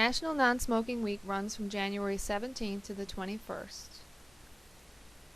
National Non-Smoking Week runs from January 17th to the 21st.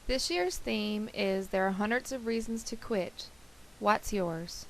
This year's theme is There are hundreds of reasons to quit. What's yours?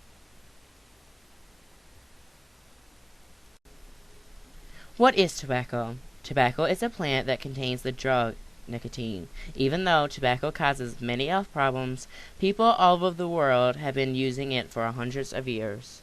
What is tobacco? Tobacco is a plant that contains the drug nicotine. Even though tobacco causes many health problems, people all over the world have been using it for hundreds of years.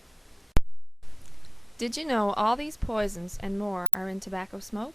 Did you know all these poisons and more are in tobacco smoke?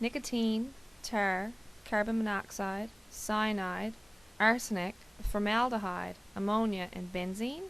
Nicotine, tar, carbon monoxide, cyanide, arsenic, formaldehyde, ammonia, and benzene?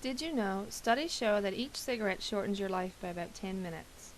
Did you know studies show that each cigarette shortens your life by about 10 minutes?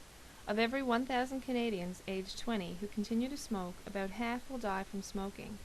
Of every 1,000 Canadians aged 20 who continue to smoke, about half will die from smoking,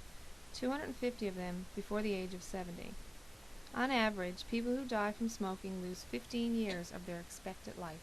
250 of them before the age of 70. On average, people who die from smoking lose 15 years of their expected life.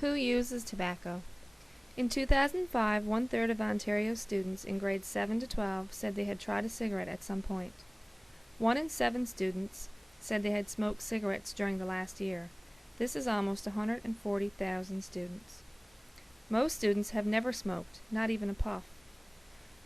Who uses tobacco? In 2005, one-third of Ontario students in grades 7 to 12 said they had tried a cigarette at some point. 1 in 7 students said they had smoked cigarettes during the last year. This is almost 140,000 students. Most students have never smoked, not even a puff.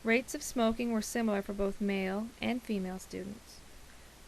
Rates of smoking were similar for both male and female students.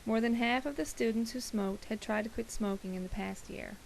More than half of the students who smoked had tried to quit smoking in the past year.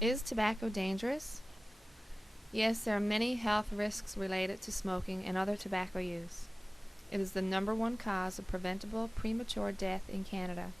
Is tobacco dangerous? Yes, there are many health risks related to smoking and other tobacco use. It is the #1 cause of preventable premature death in Canada.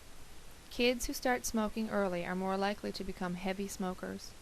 Kids who start smoking early are more likely to become heavy smokers.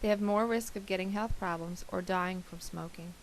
They have more risk of getting health problems or dying from smoking.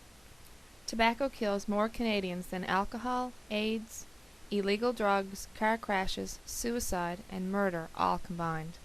Tobacco kills more Canadians than alcohol, AIDS, illegal drugs, car crashes, suicide, and murder all combined.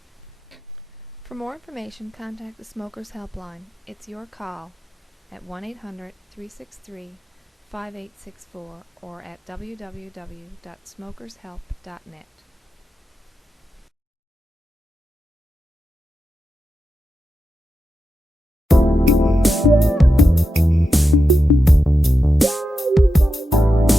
For more information, contact the Smokers Helpline. It's your call at 1-800-363-5864 or at www.smokershelp.net.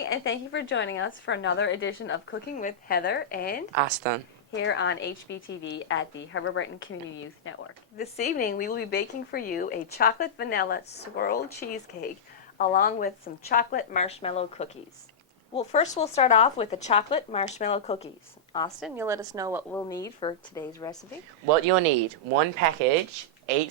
morning, and thank you for joining us for another edition of Cooking with Heather and Aston. here on Hbtv at the Harbor Brighton Community Youth Network. This evening, we will be baking for you a chocolate vanilla swirl cheesecake along with some chocolate marshmallow cookies. Well, first we'll start off with the chocolate marshmallow cookies. Austin, you'll let us know what we'll need for today's recipe. What you'll need: 1 package, 8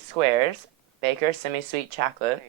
squares, Baker's semi-sweet chocolate,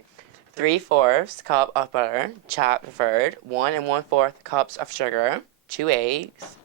3/4 cup of butter, chopped preferred, 1 1/4 cups of sugar, 2 eggs,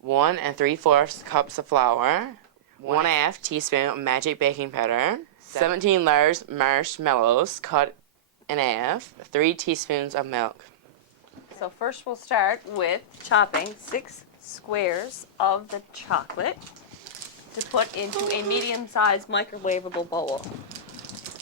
1 3/4 cups of flour, 1/2 teaspoon of magic baking powder, 17 layers marshmallows cut in half, 3 teaspoons of milk. So first we'll start with chopping 6 squares of the chocolate to put into a medium-sized microwavable bowl.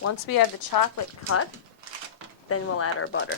Once we have the chocolate cut, then we'll add our butter.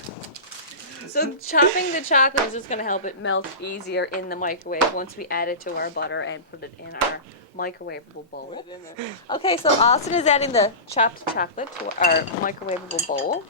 So chopping the chocolate is just going to help it melt easier in the microwave once we add it to our butter and put it in our microwavable bowl. Okay, so Austin is adding the chopped chocolate to our microwavable bowl.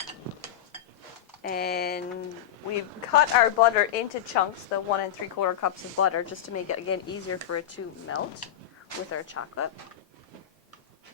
And we've cut our butter into chunks, the 1 3/4 cups of butter, just to make it, again, easier for it to melt with our chocolate.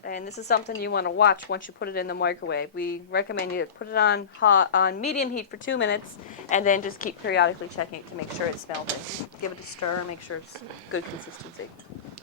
And this is something you want to watch once you put it in the microwave. We recommend you put it on medium heat for 2 minutes, and then just keep periodically checking it to make sure it's melted. Give it a stir, make sure it's good consistency.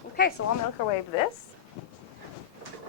Okay, so I'll microwave this.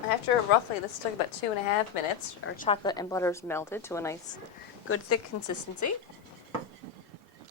After roughly, this took about 2.5 minutes, our chocolate and butter's melted to a nice, good thick consistency.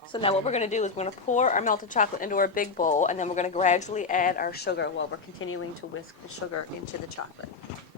So now what we're going to do is we're going to pour our melted chocolate into our big bowl, and then we're going to gradually add our sugar while we're continuing to whisk the sugar into the chocolate.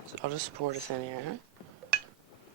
So I'll just pour this in here.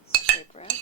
Scrape around.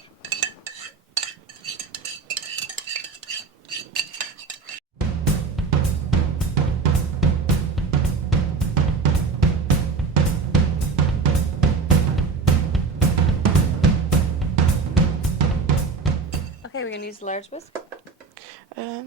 Okay, we're going to use the large whisk.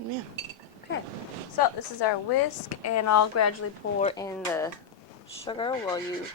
Yeah. Okay, so this is our whisk, and I'll gradually pour in the sugar while you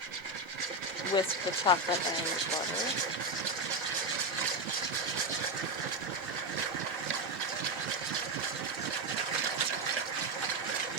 whisk the chocolate and the butter.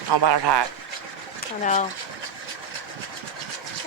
How about hot? I know.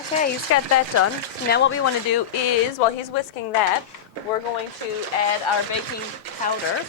Okay, he's got that done. Now what we want to do is, while he's whisking that, we're going to add our baking powder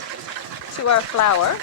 to our flour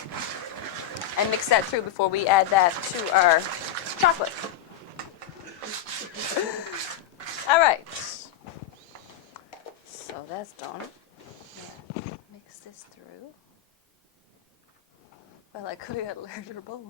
and mix that through before we add that to our chocolate. All right. So that's done. Now, mix this through. Well, I could have had a larger bowl.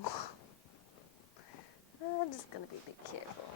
I'm just going to be a bit careful.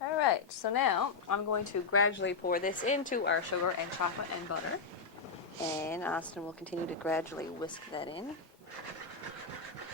All right, so now I'm going to gradually pour this into our sugar and chocolate and butter. And Austin will continue to gradually whisk that in.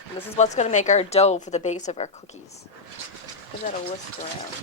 And this is what's going to make our dough for the base of our cookies. Give that a whisk around.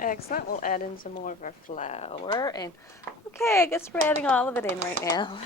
Excellent. We'll add in some more of our flour. And okay, I guess we're adding all of it in right now.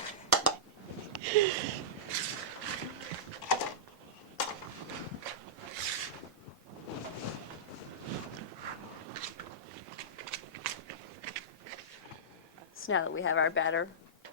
So now that we have our batter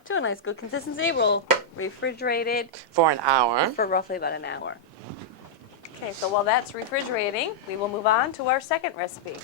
to a nice good consistency, we'll refrigerate it For an hour. for roughly about an hour. Okay, so while that's refrigerating, we will move on to our second recipe.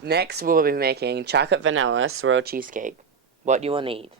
Next, we will be making chocolate vanilla swirl cheesecake. What you will need: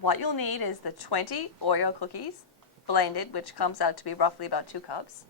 What you'll need is the 20 Oreo cookies, blended, which comes out to be roughly about 2 cups,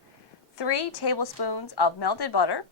3 tablespoons of melted butter,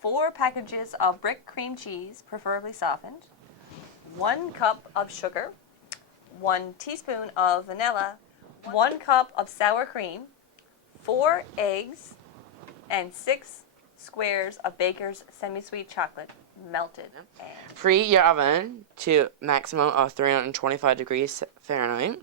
4 packages of brick cream cheese, preferably softened, 1 cup of sugar, 1 teaspoon of vanilla, 1 cup of sour cream, 4 eggs, and 6 squares of Baker's semi-sweet chocolate, melted. And preheat your oven to maximum of 325 degrees Fahrenheit.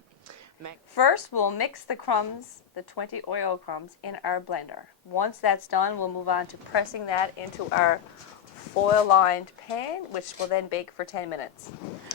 first, we'll mix the crumbs, the 20 Oreo crumbs, in our blender. Once that's done, we'll move on to pressing that into our foil-lined pan, which will then bake for 10 minutes.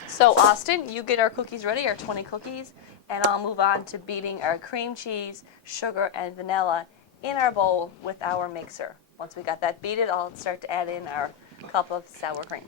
So Austin, you get our cookies ready, our 20 cookies, and I'll move on to beating our cream cheese, sugar, and vanilla in our bowl with our mixer. Once we got that beaten, I'll start to add in our cup of sour cream.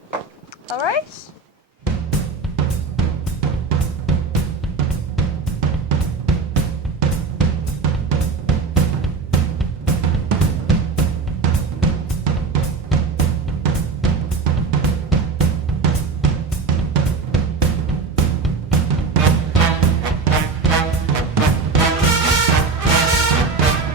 All right?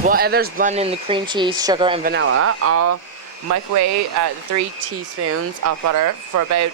While others blend in the cream cheese, sugar, and vanilla, I'll microwave 3 teaspoons of butter for about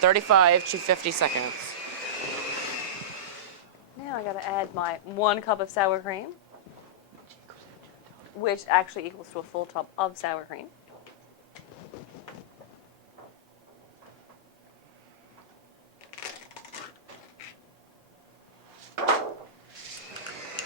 35 to 50 seconds. Now I gotta add my 1 cup of sour cream, which actually equals to a full tub of sour cream.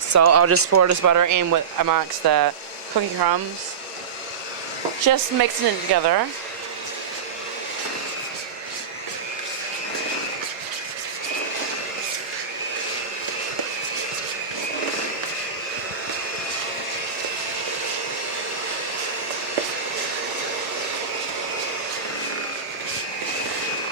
So I'll just pour this butter in with amongst the cookie crumbs, just mixing it together.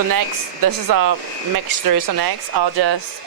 So next, this is all mixed through. So next, I'll just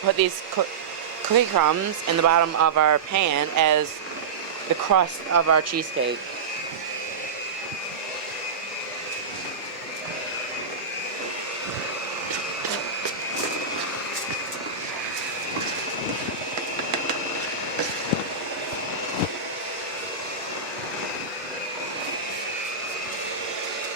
put these cookie crumbs in the bottom of our pan as the crust of our cheesecake.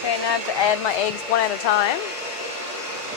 Okay, now I have to add my eggs one at a time.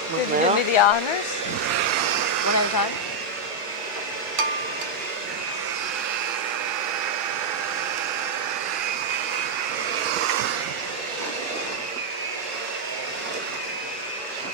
Could you do me the honors? One at a time.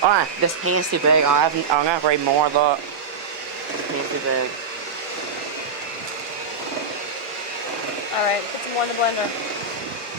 Alright, this pan's too big. I'm gonna bring more. Look, this pan's too big. All right, put some more in the blender,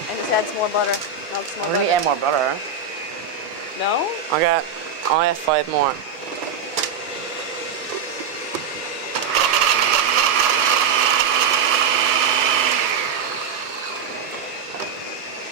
and just add some more butter. Melt some more I butter. need to add more butter. No? I only have 5 more.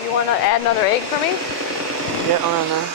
You want to add another egg for me? Yeah, I don't know.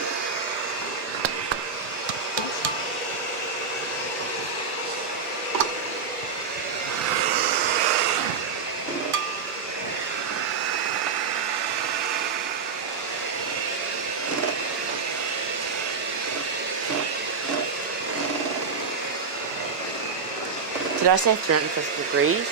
Did I say 350 degrees?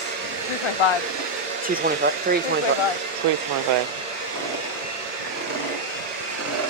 3.5. 225, 325, 325.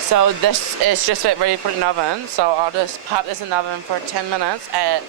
So this is just about ready to put in the oven. So I'll just pop this in the oven for 10 minutes at,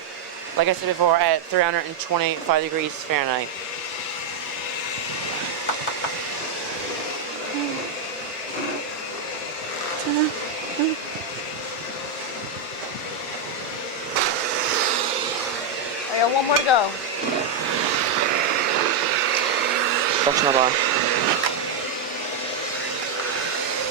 like I said before, at 325 degrees Fahrenheit. I got one more to go. Touch my bar.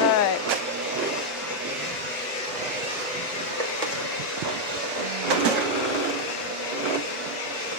All right.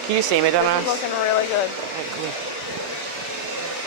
Can you see me, dumbass? This is looking really good. Alright, cool.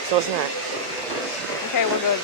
So what's next? Okay, we're good.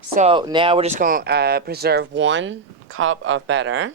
So now we're just going to preserve 1 cup of batter.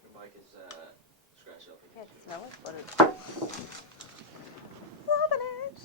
Your mic is scratched up. Yeah, it smells, but it's loving it.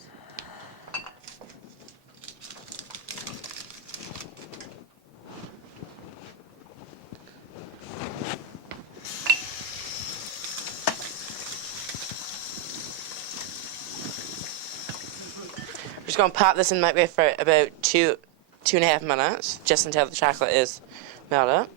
We're just going to pop this in the microwave for about 2.5 minutes, just until the chocolate is melted.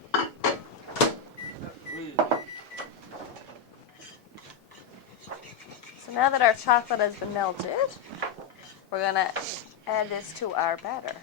So now that our chocolate has been melted, we're gonna add this to our batter.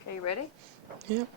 Okay, you ready? Yep.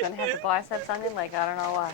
Gonna have the biceps onion, like I don't know why.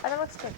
But it looks good.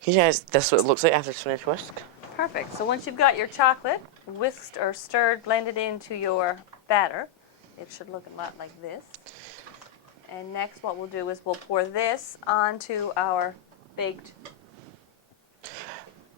Can you guys, that's what it looks like after it's finished whisk. Perfect. So once you've got your chocolate whisked or stirred, blended into your batter, it should look a lot like this. And next what we'll do is we'll pour this onto our baked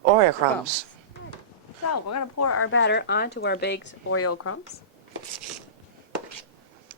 Oreo crumbs. So we're going to pour our batter onto our baked Oreo crumbs.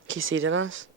Can you see, Dennis?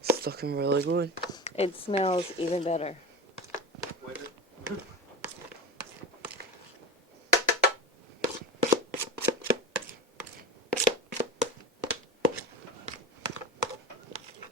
It's looking really good. It smells even better.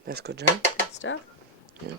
That's good, right? Good stuff. Yeah.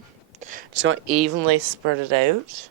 Just going to evenly spread it out.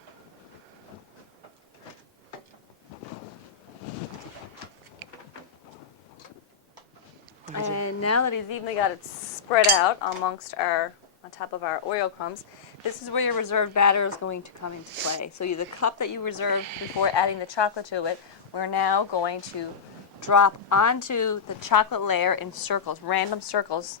And now that he's evenly got it spread out amongst on top of our Oreo crumbs, this is where your reserved batter is going to come into play. So the cup that you reserved before adding the chocolate to it, we're now going to drop onto the chocolate layer in circles, random circles,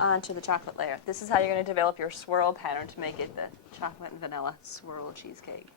onto the chocolate layer. This is how you're going to develop your swirl pattern to make it the chocolate and vanilla swirl cheesecake.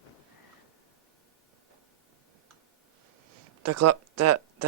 That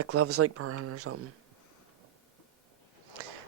glove is like burning or something.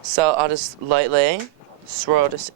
So I'll just lightly swirl, just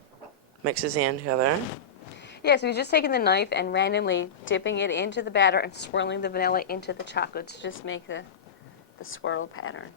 mix his hand together. Yeah, so he's just taking the knife and randomly dipping it into the batter and swirling the vanilla into the chocolate to just make the swirl pattern.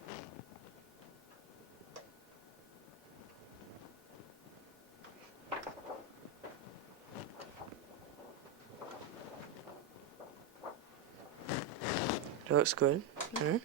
That looks good. Mm-hmm.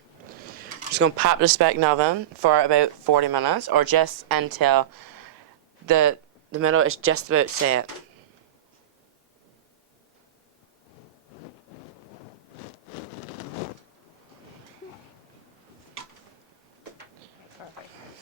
Just going to pop this back in the oven for about 40 minutes, or just until the middle is just about set.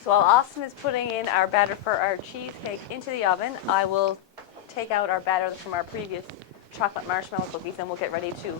So while Austin is putting in our batter for our cheesecake into the oven, I will take out our batter from our previous chocolate marshmallow cookies and we'll get ready to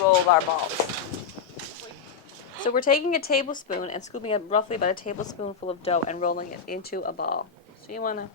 roll our balls. So we're taking a tablespoon and scooping up roughly about a tablespoonful of dough and rolling it into a ball. So you want to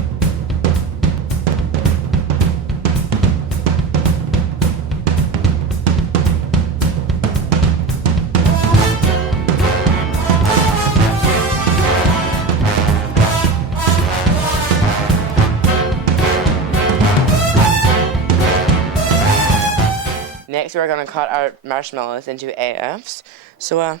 Next, we're going to cut our marshmallows into AFs. So, want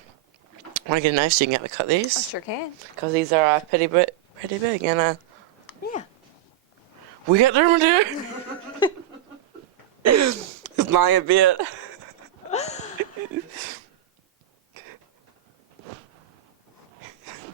to get a knife so you can get to cut I these? sure can. Because these are pretty big, and Yeah. we got them, dear. It's lying a bit.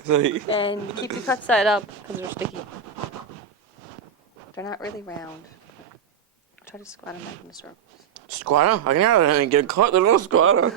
Like, And keep your cut side up because they're sticky. They're not really round. Try to squat them back in the circles. squatter. I can never get caught. There's no squatter.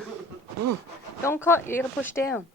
Don't cut. You gotta push down.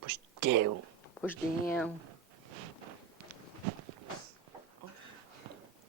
Push down. Push down.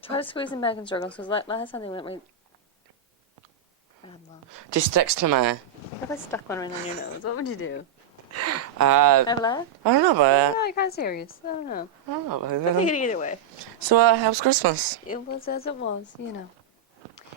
Try to squeeze them back in circles because last time they went right. Just sticks to my. What if I stuck one right on your nose? What would you do? Uh, Have a laugh? I don't know about No, you're kind of serious. I don't know. I don't know about I think that. it either way. So, how was Christmas? It was as it was, you know.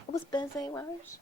It was busy, was.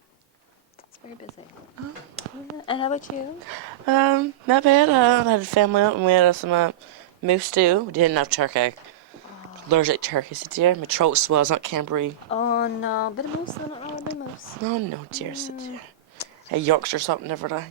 It's very busy. Yeah. And how about you? Not bad. I had a family up and we had some moose stew. We didn't have turkey. Allergic to turkey, sit there. My throat swells, not Camberry. Oh no, bit of moose. I don't know a bit of moose. No, dear, sit there. A Yorkshire something every day.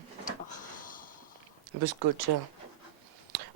It was good too.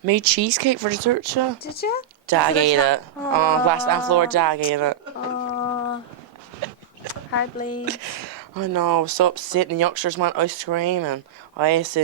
Made cheesecake for dessert too. Did you? Dag ate it. Last night floor, Dag ate it. Hard bleed. I know, I was so upset and the Yorkshires want ice cream and I asked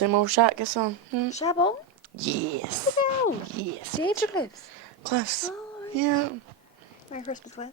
him more shot, get some. Shabble? Yes. No. Yes. Dave or Cliffs? Cliffs. Oh, Yeah. Merry Christmas, Cliff.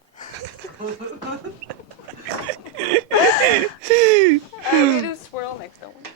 We do swirl next, don't we?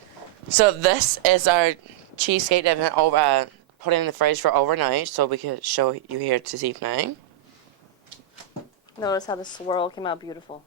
So this is our cheesecake that I've been over, put in the fridge for overnight so we could show you here this evening. Notice how the swirl came out beautiful.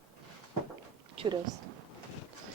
Kudos.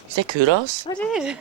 You say kudos? I did.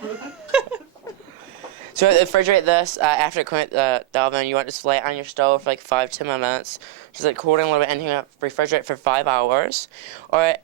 So refrigerate this after it comes out the oven. You want to lay it on your stove for like 5-10 minutes. Just like cool it a little bit and you can refrigerate for 5 hours. Or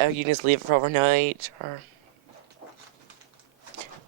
you can just leave it for overnight. Or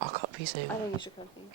I'll cut a piece out. I think you should cook these.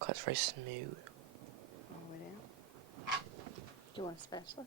Cuts very smooth. All the way down. Do you want a spatula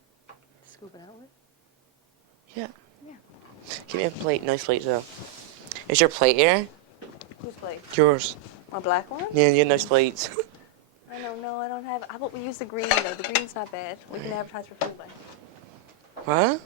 to scoop it out with? Yeah. Yeah. Give me a plate, nice plate too. Is your plate here? Whose plate? Yours. A black one? Yeah, you have nice plates. I don't know. I don't have. How about we use the green though? The green's not bad. We can advertise for Food Land. What?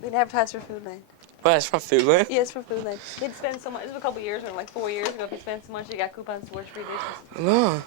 We can advertise for Food Land. Well, it's from Foodland. Yes, for Food Land. You'd spend so much. This was a couple years ago, like 4 years ago. If you spend so much, you got coupons towards free dishes. No.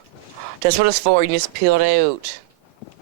That's what it's for. You just peel it out.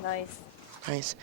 Nice. Nice.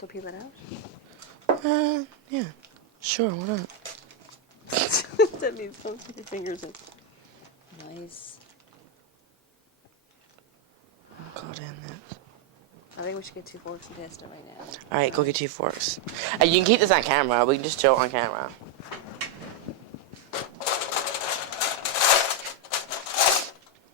So peel it out. Yeah. Sure, why not? That means don't put your fingers in. Nice. Oh, God, damn that. I think we should get 2 forks and test it right now. Alright, go get 2 forks. You can keep this on camera. We can just show it on camera.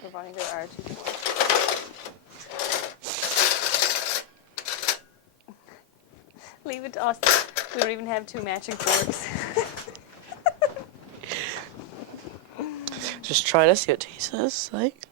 Providing there are 2 forks. Leave it to us. We don't even have 2 matching forks. Just try to see what it tastes like.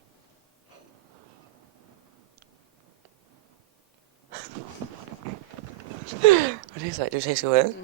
What tastes like? Does it taste good?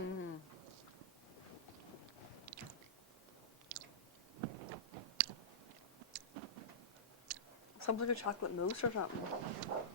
Something like a chocolate mousse or something.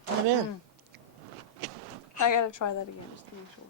Oh, man. I gotta try that again just to make sure.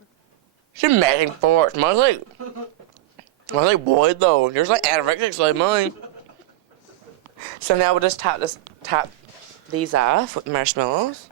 It's a matching forks. Mine's like wood though. Yours like anorexic like mine. So now we'll just top these off with marshmallows.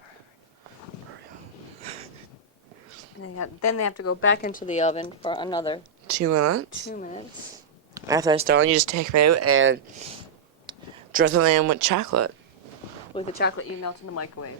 And then they have to go back into the oven for another 2 minutes. 2 minutes. After that's done, you just take them out and drizzle them with chocolate. With the chocolate you melt in the microwave.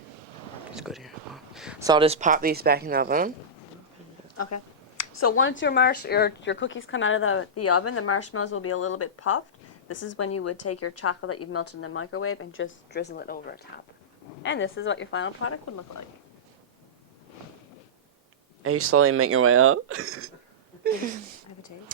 It's good here. So I'll just pop these back in the oven. Okay. So once your cookies come out of the oven, the marshmallows will be a little bit puffed. This is when you would take your chocolate that you've melted in the microwave and just drizzle it over top. And this is what your final product would look like. Are you slowly making your way up? Have a taste.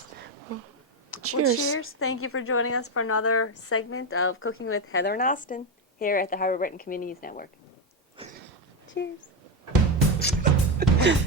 Cheers. Well, cheers. Thank you for joining us for another segment of Cooking with Heather and Austin here at the Howard Brighton Communities Network. Cheers.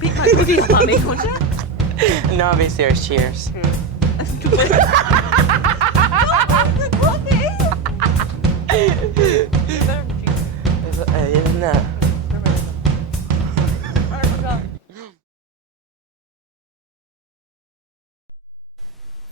Beat my cookie up on me, won't you? No, be serious. Cheers. Isn't that?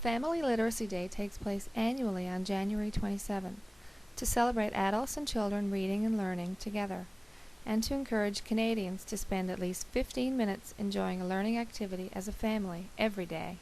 Family Literacy Day takes place annually on January 27 to celebrate adults and children reading and learning together, and to encourage Canadians to spend at least 15 minutes enjoying a learning activity as a family every day.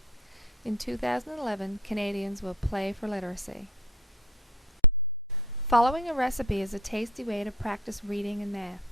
In 2011, Canadians will play for literacy. Following a recipe is a tasty way to practice reading and math.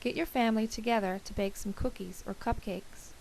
Get your family together to bake some cookies or cupcakes.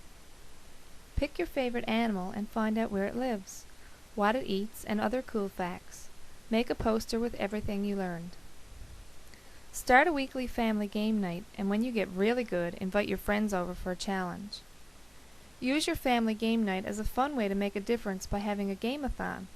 Pick your favorite animal and find out where it lives, what it eats, and other cool facts. Make a poster with everything you learned. Start a weekly family game night, and when you get really good, invite your friends over for a challenge. Use your family game night as a fun way to make a difference by having a game-a-thon.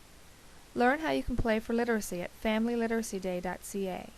Learn how you can play for literacy at familyliteracyday.ca.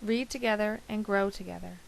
Read together and grow together.